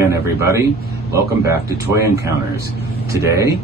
again, everybody. Welcome back to Toy Encounters. Today,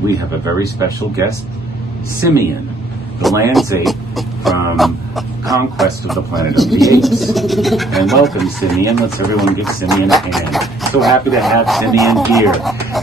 we have a very special guest, Simeon, the Land's Ape from Conquest of the Planet of the Apes. And welcome, Simeon. Let's everyone give Simeon a hand. So happy to have Simeon here.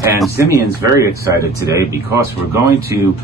And Simeon's very excited today because we're going to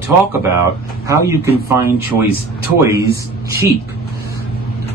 talk about how you can find toys cheap.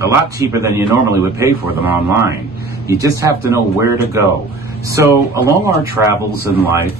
A lot cheaper than you normally would pay for them online. You just have to know where to go. So along our travels in life,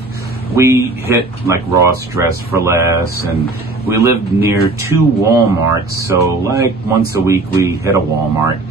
we hit like Ross Dress for Less, and we lived near 2 Walmarts. So like once a week we hit a Walmart,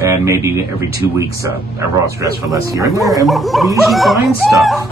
and maybe every 2 weeks a Ross Dress for Less here and there, and we usually find stuff.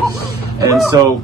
And so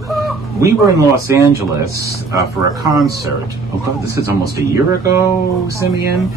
we were in Los Angeles for a concert. Oh God, this is almost a year ago, Simeon.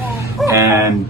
And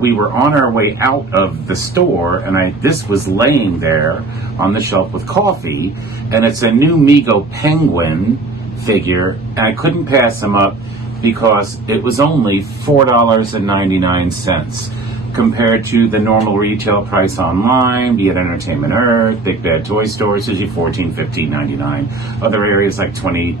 we were on our way out of the store, and this was laying there on the shelf with coffee, and it's a new Mego penguin figure, and I couldn't pass him up because it was only $4.99 compared to the normal retail price online, be it Entertainment Earth, Big Bad Toy Stores, usually $14, $15, $99. Other areas like $20,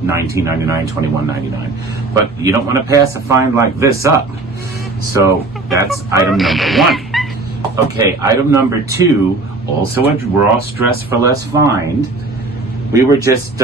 $19.99, $21.99. But you don't want to pass a find like this up. So that's item number 1. Okay, item number 2, also a Ross Dress for Less find. We were just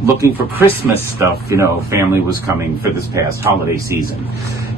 looking for Christmas stuff. You know, family was coming for this past holiday season.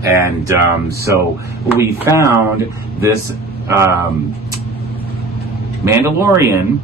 And so we found this Mandalorian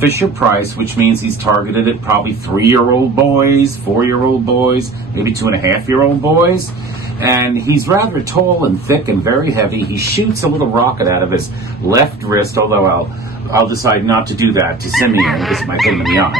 Fisher Price, which means he's targeted at probably 3-year-old boys, 4-year-old boys, maybe 2.5-year-old boys. And he's rather tall and thick and very heavy. He shoots a little rocket out of his left wrist, although I'll decide not to do that to Simeon because it might hit him in the eye.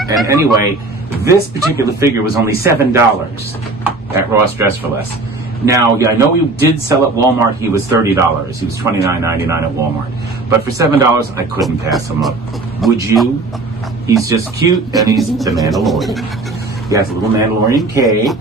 And anyway, this particular figure was only $7 at Ross Dress for Less. Now, I know he did sell at Walmart. He was $30. He was $29.99 at Walmart. But for $7, I couldn't pass him up. Would you? He's just cute, and he's the Mandalorian. He has a little Mandalorian cape,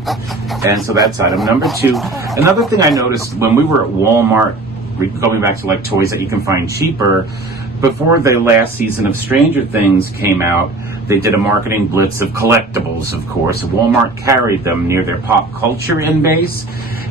and so that's item number 2. Another thing I noticed when we were at Walmart, going back to like toys that you can find cheaper, before the last season of Stranger Things came out, they did a marketing blitz of collectibles, of course. Walmart carried them near their pop culture in base.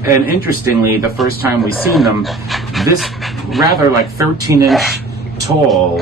And interestingly, the first time we seen them, this rather like 13-inch tall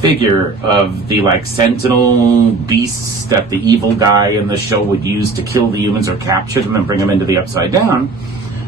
figure of the like sentinel beasts that the evil guy in the show would use to kill the humans or capture them and bring them into the Upside Down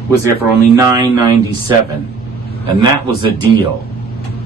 was there for only $9.97, and that was a deal.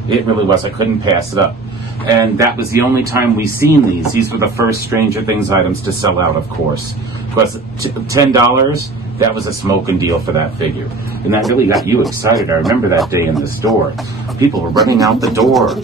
It really was. I couldn't pass it up. And that was the only time we seen these. These were the first Stranger Things items to sell out, of course. Because $10, that was a smoking deal for that figure. And that really got you excited. I remember that day in the store. People were running out the door.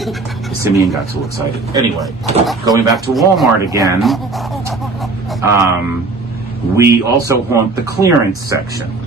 Simeon got too excited. Anyway, going back to Walmart again, we also haunt the clearance section.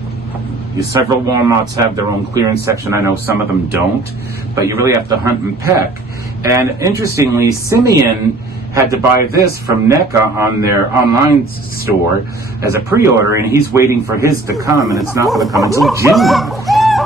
Several Walmarts have their own clearance section. I know some of them don't, but you really have to hunt and peck. And interestingly, Simeon had to buy this from NECA on their online store as a pre-order, and he's waiting for his to come, and it's not going to come until June.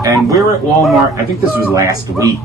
And we're at Walmart, I think this was last week,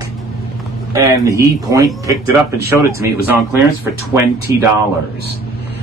and he picked it up and showed it to me. It was on clearance for $20.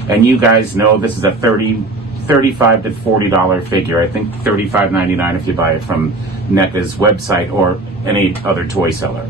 And you guys know this is a $35 to $40 figure. I think $35.99 if you buy it from NECA's website or any other toy seller.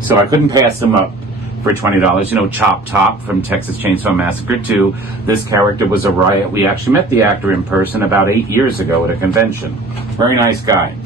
So I couldn't pass them up for $20. You know, Chop Top from Texas Chainsaw Massacre 2. This character was a riot. We actually met the actor in person about 8 years ago at a convention. Very nice guy.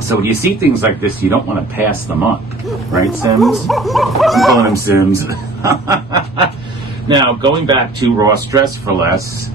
So when you see things like this, you don't want to pass them up. Right, Sims? I'm calling him Sims. Now, going back to Ross Dress for Less,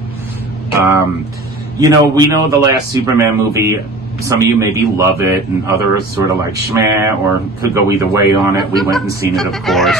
you know, we know the last Superman movie. Some of you maybe love it, and others sort of like schmeh, or could go either way on it. We went and seen it, of course.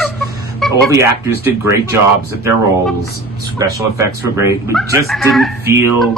All the actors did great jobs at their roles. Special effects were great. We just didn't feel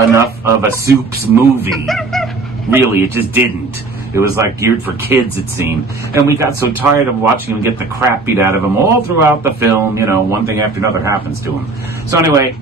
enough of a Soups movie. Really, it just didn't. It was like geared for kids, it seemed. And we got so tired of watching him get the crap beat out of him all throughout the film. You know, one thing after another happens to him. So anyway,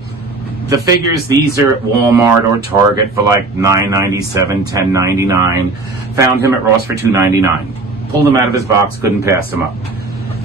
the figures, these are at Walmart or Target for like $9.97, $10.99. Found him at Ross for $2.99. pulled him out of his box, couldn't pass him up.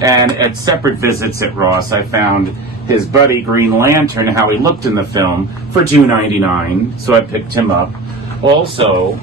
And at separate visits at Ross, I found his buddy Green Lantern, how he looked in the film, for $2.99. So I picked him up. Also,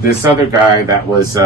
this other guy that was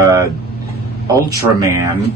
Ultraman,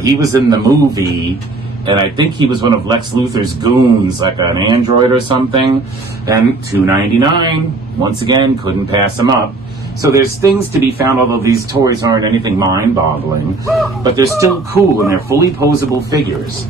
he was in the movie, and I think he was one of Lex Luthor's goons, like an android or something. And $2.99. Once again, couldn't pass him up. So there's things to be found, although these toys aren't anything mind-boggling, but they're still cool and they're fully posable figures.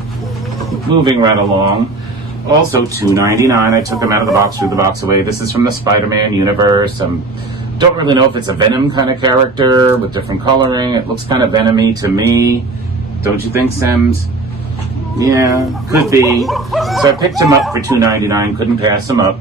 Moving right along. Also $2.99. I took them out of the box, threw the box away. This is from the Spider-Man universe. Don't really know if it's a Venom kind of character with different coloring. It looks kind of Venom-y to me. Don't you think, Sims? Yeah, could be. So I picked him up for $2.99. Couldn't pass him up.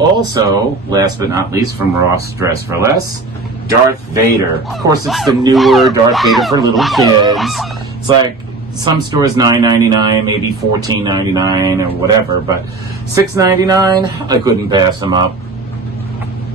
Also, last but not least, from Ross Dress for Less, Darth Vader. Of course, it's the newer Darth Vader for little kids. It's like some stores $9.99, maybe $14.99 or whatever, but $6.99, I couldn't pass him up.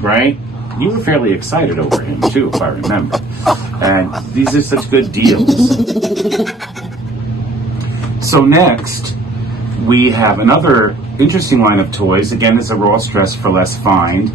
Right? You were fairly excited over him too, if I remember. And these are such good deals. So next, we have another interesting line of toys. Again, it's a Ross Dress for Less find.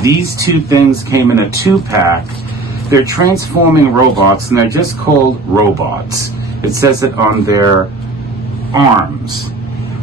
These two things came in a 2-pack. They're transforming robots, and they're just called robots. It says it on their arms.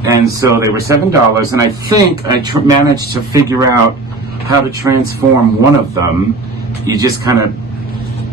And so they were $7, and I think I managed to figure out how to transform one of them. You just kind of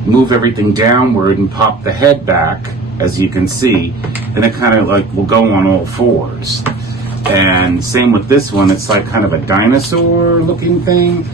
move everything downward and pop the head back, as you can see, and it kind of like will go on all fours. And same with this one, it's like kind of a dinosaur looking thing.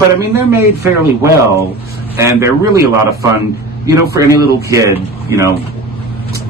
But I mean, they're made fairly well, and they're really a lot of fun, you know, for any little kid, you know,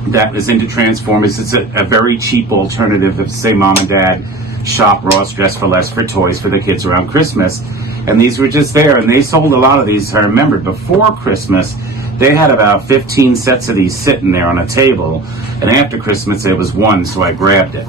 that is into Transformers. It's a very cheap alternative if, say, mom and dad shop Ross Dress for Less for toys for the kids around Christmas. And these were just there, and they sold a lot of these. I remember before Christmas, they had about 15 sets of these sitting there on a table, and after Christmas there was one, so I grabbed it.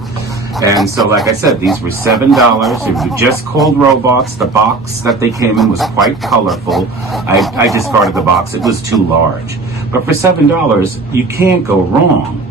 And so, like I said, these were $7. They were just called robots. The box that they came in was quite colorful. I discarded the box. It was too large. But for $7, you can't go wrong.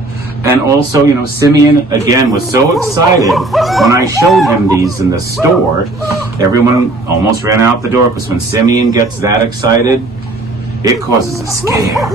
And also, you know, Simeon, again, was so excited when I showed him these in the store. Everyone almost ran out the door, because when Simeon gets that excited, it causes a scare.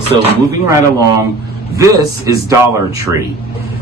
So moving right along, this is Dollar Tree.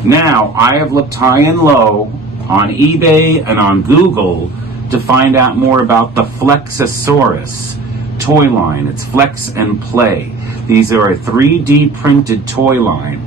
Now, I have looked high and low on eBay and on Google to find out more about the Flexosaurus toy line. It's Flex and Play. These are a 3D printed toy line.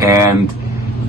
And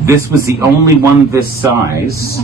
this was the only one this size.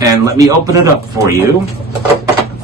And let me open it up for you.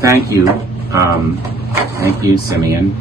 Thank you. Thank you, Simeon.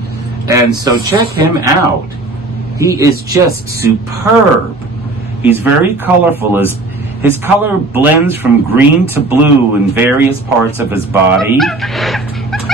And so check him out. He is just superb. He's very colorful. His color blends from green to blue in various parts of his body.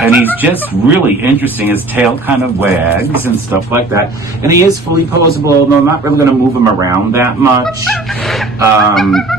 And he's just really interesting. His tail kind of wags and stuff like that. And he is fully posable, although I'm not really going to move him around that much.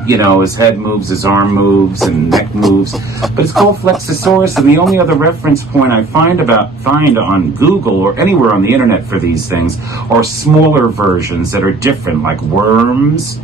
You know, his head moves, his arm moves, and neck moves. But it's called Flexosaurus, and the only other reference point I find on Google or anywhere on the internet for these things are smaller versions that are different, like worms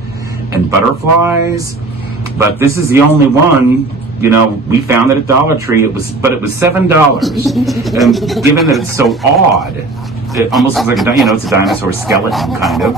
and butterflies. But this is the only one. You know, we found it at Dollar Tree. It was $7, and given that it's so odd, it almost looks like it's a dinosaur skeleton kind of,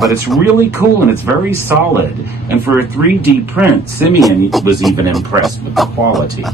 but it's really cool and it's very solid. And for a 3D print, Simeon was even impressed with the quality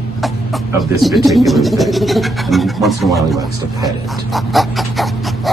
of this particular thing. And once in a while, he likes to pet it.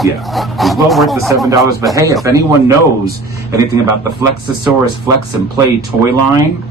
Yeah, it's well worth the $7. But hey, if anyone knows anything about the Flexosaurus Flex and Play toy line,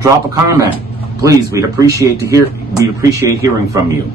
drop a comment, please. We'd appreciate hearing from you.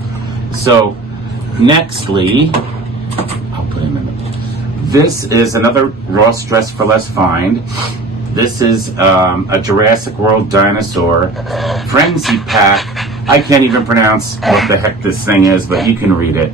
So, nextly, I'll put him in. This is another Ross Dress for Less find. This is a Jurassic World dinosaur frenzy pack. I can't even pronounce what the heck this thing is, but you can read it.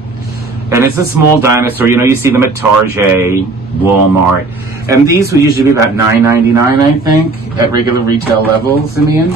And it's a small dinosaur. You know, you see them at Target, Walmart. And these would usually be about $9.99, I think, at regular retail level, Simeon.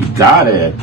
You got it.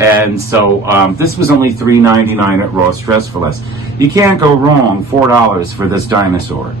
And so this was only $3.99 at Ross Dress for Less. You can't go wrong. $4 for this dinosaur.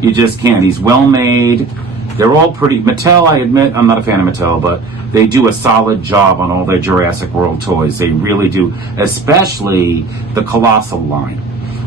You just can't. He's well made. They're all pretty. Mattel, I admit, I'm not a fan of Mattel, but they do a solid job on all their Jurassic World toys. They really do, especially the Colossal line,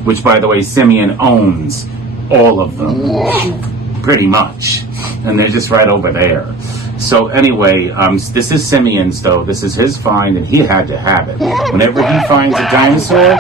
which, by the way, Simeon owns all of them, pretty much. And they're just right over there. So anyway, this is Simeon's, though. This is his find, and he had to have it. Whenever he finds a dinosaur,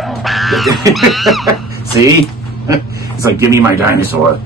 see? It's like, give me my dinosaur.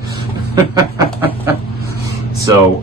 So,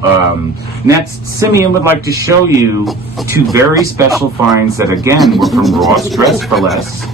next, Simeon would like to show you two very special finds that, again, were from Ross Dress for Less.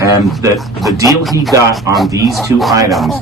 And that the deal he got on these two items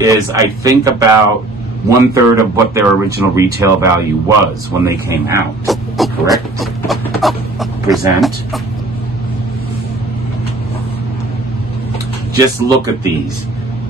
is, I think, about 1/3 of what their original retail value was when they came out. Correct? Present. Just look at these.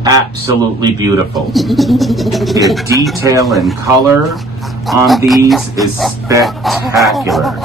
Absolutely beautiful. The detail and color on these is spectacular.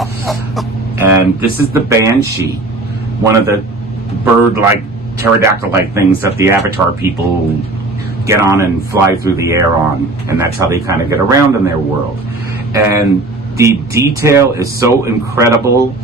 And this is the Banshee, one of the bird-like, pterodactyl-like things that the Avatar people get on and fly through the air on. And that's how they kind of get around in their world. And the detail is so incredible.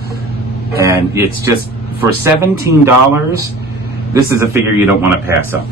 And it's just, for $17, this is a figure you don't want to pass up.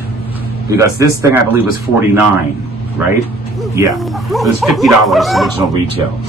Because this thing, I believe, was $49, right? Yeah, it was $50 original retail,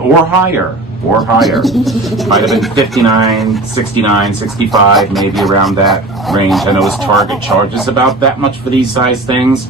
or higher. Might have been $59, $69, $65, maybe around that range. I know his Target charges about that much for these size things,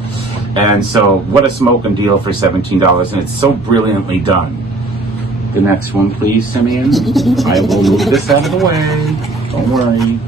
and so what a smoking deal for $17, and it's so brilliantly done. The next one, please, Simeon. I will move this out of the way. Don't worry.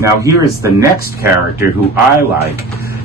Now here is the next character who I like.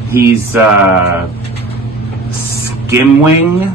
He's Skimwing,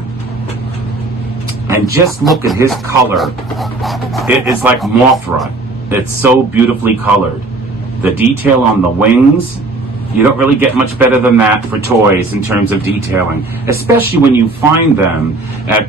and just look at his color. It is like Mothra. It's so beautifully colored. The detail on the wings, you don't really get much better than that for toys in terms of detailing, especially when you find them at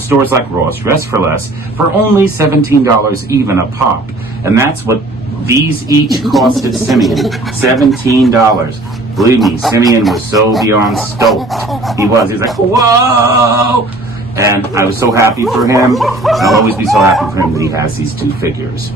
stores like Ross Dress for Less for only $17 even a pop, and that's what these each costed Simeon, $17. Believe me, Simeon was so beyond stoked. He was like, whoa! And I was so happy for him. And I'll always be so happy for him that he has these two figures.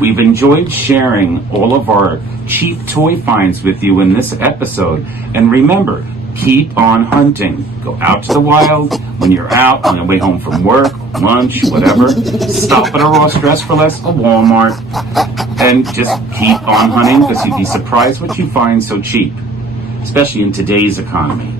We've enjoyed sharing all of our cheap toy finds with you in this episode. And remember, keep on hunting. Go out to the wild. When you're out on your way home from work, lunch, whatever, stop at a Ross Dress for Less, a Walmart, and just keep on hunting, because you'd be surprised what you find so cheap, especially in today's economy.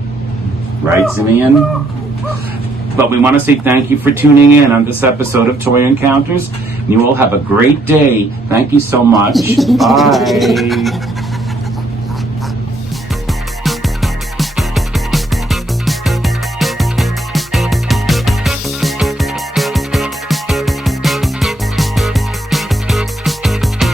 Right, Simeon? But we want to say thank you for tuning in on this episode of Toy Encounters. You all have a great day. Thank you so much. Bye.